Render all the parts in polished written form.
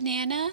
banana?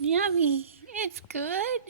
Yummy. It's good.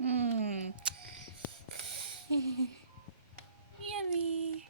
Mmm. Yummy.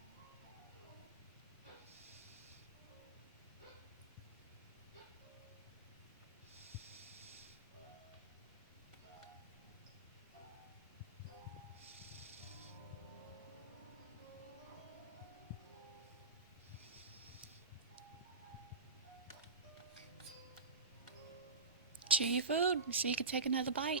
Chew your food so you can take another bite.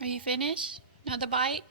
Are you finished? Another bite?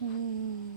Ooh.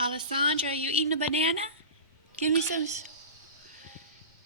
Alessandra, you eating a banana? Give me some.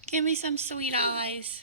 Give me some sweet eyes.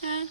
Huh?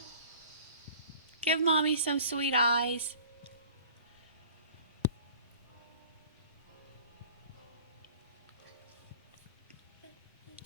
Give mommy some sweet eyes.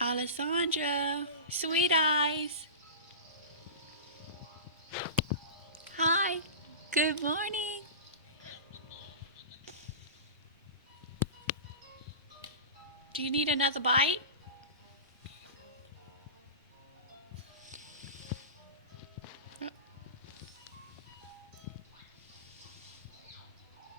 Alessandra, sweet eyes. Hi. Good morning. Do you need another bite?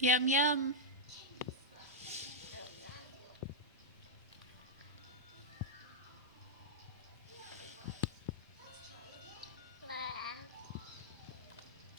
Yum, yum.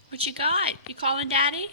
What you got? You calling daddy?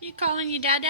You calling your dada?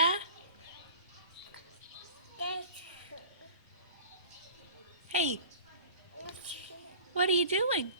Hey, what are you doing?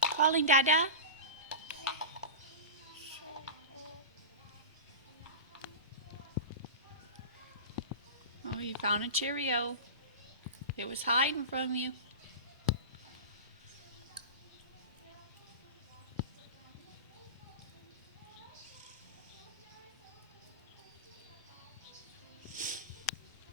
Calling dada? Oh, you found a Cheerio. It was hiding from you.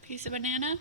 Piece of banana?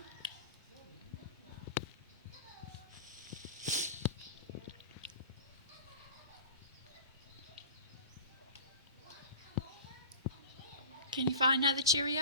Can you find another Cheerio?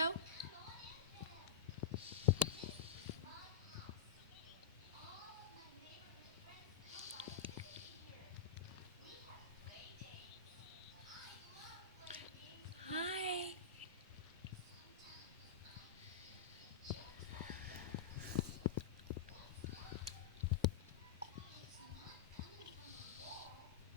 Hi.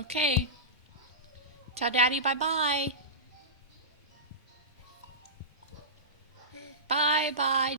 Okay. Tell Daddy bye-bye. Bye-bye.